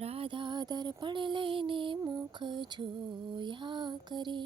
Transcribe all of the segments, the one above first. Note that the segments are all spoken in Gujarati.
રાધા દર્પણ લઈને મુખ જોયા કરે,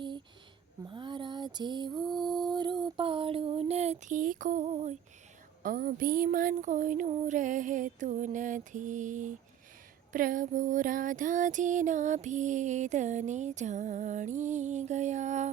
મારા જેવું રૂપાળું નથી કોઈ, અભિમાન કોઈનું રહેતું નથી. પ્રભુ રાધાજીના ભેદને જાણી ગયા,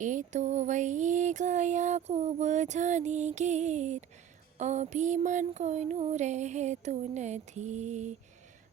એ તો વહી ગયા ખૂબ જાની ઘેર, અભિમાન કોઈનું રહેતું નથી.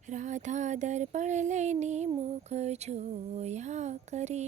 રાધા દર્પણ લઈને મુખ જોયા કરે,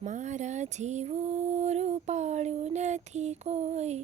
મારા જેવું રૂપાળું નથી કોઈ,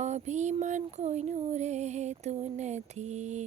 અભિમાન કોઈનું રહેતું નથી.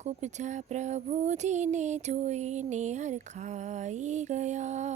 કુબજા પ્રભુજીને જોઈને હરખાઈ ગયા,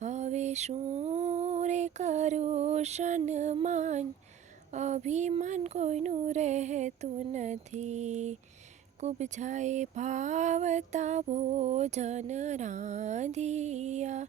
હવે શું રે કરું સન્માન, અભિમાન કોઈનું રહેતું નથી. કુબજાએ ભાવતા ભોજન રાંધિયા,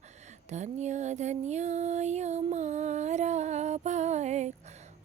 ધન્ય ધન્ય મારા ભાઈ,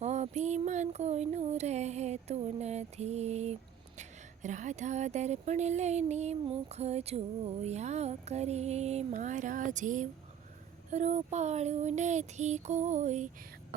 અભિમાન કોઈનું રહેતું નથી. રાધા દર્પણ લઈને મુખ જોયા કરે, મારા જેવું રૂપાળું નથી કોઈ,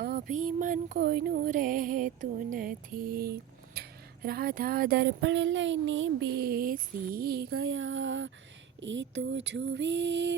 અભિમાન કોઈનું રહેતું નથી. રાધા દર્પણ લઈને બેસી ગયા, એ તો જુએ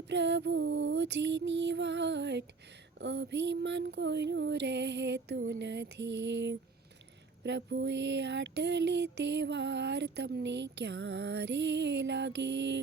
પ્રભુજીની વાટ, અભિમાન કોઈનું રહેતું નથી. પ્રભુએ આટલી તે વાર તમને ક્યારે લાગી,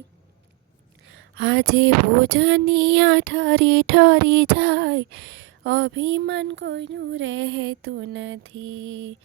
આજે ભોજનની આ ઠરી ઠરી જાય, અભિમાન કોઈનું રહેતું નથી.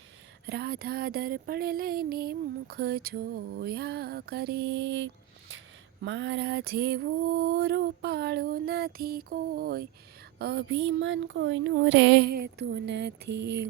રાધા દર્પણ લઈને મુખ જોયા કરે, મારા જેવું રૂપાળું નથી કોઈ, અભિમાન કોઈનું રહેતું નથી.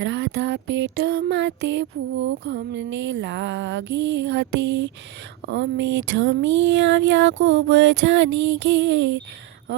રાધા પેટમાં તે ભૂખ અમને લાગી હતી, અમે જમી આવ્યા ખૂબ જાની ઘેર,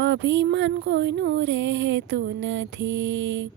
અભિમાન કોઈનું રહેતું નથી.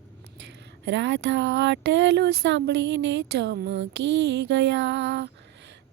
રાધા આટલું સાંભળીને ચમકી ગયા,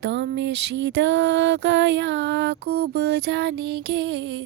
તમે સીધા ગયા ખૂબ જાની ઘેર,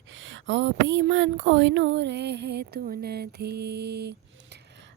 અભિમાન કોઈનું રહેતું નથી.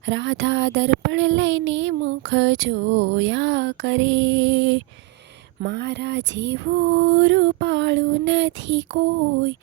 રાધા દર્પણ લઈને મુખ જોયા કરે, મારા જેવું રૂપાળું નથી કોઈ,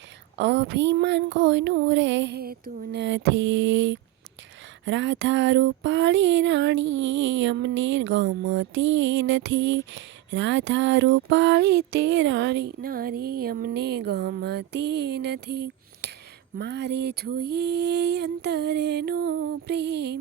અભિમાન કોઈનું રહેતું નથી. રાધા રૂપાળી રાણી અમને ગમતી નથી, રાધા રૂપાળી તે રાણી નારી અમને ગમતી નથી. મારે જોઈએ અંતરનો પ્રેમ,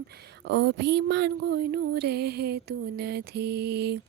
અભિમાન કોઈનું રહેતું નથી.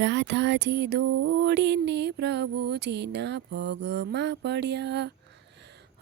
રાધાજી દોડીને પ્રભુજીના પગમાં પડ્યા,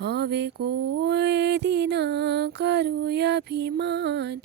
હવે કોઈ દી ના કરું અભિમાન,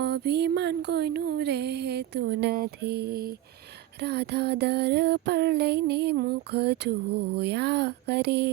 અભિમાન કોઈનું રહેતું નથી. રાધા દર્પણ લઈને મુખ જોયા કરે,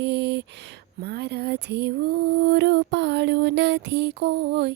મારા જેવું રૂપાળું નથી કોઈ,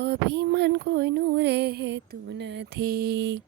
અભિમાન કોઈનું રહેતું નથી.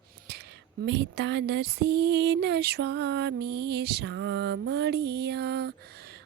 મહેતા નરસિંહના સ્વામી સાંભળ્યા,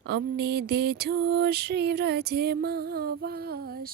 અમને દેજો શ્રી વ્રજમાં વાસ,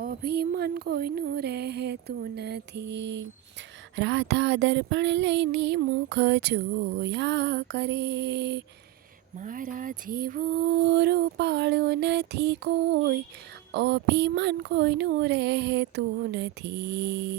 અભિમાન કોઈનું રહેતું નથી. રાધા દર્પણ લઈને મુખ જોયા કરે, મારા જેવું રૂપાળું નથી કોઈ, અભિમાન કોઈનું રહેતું નથી.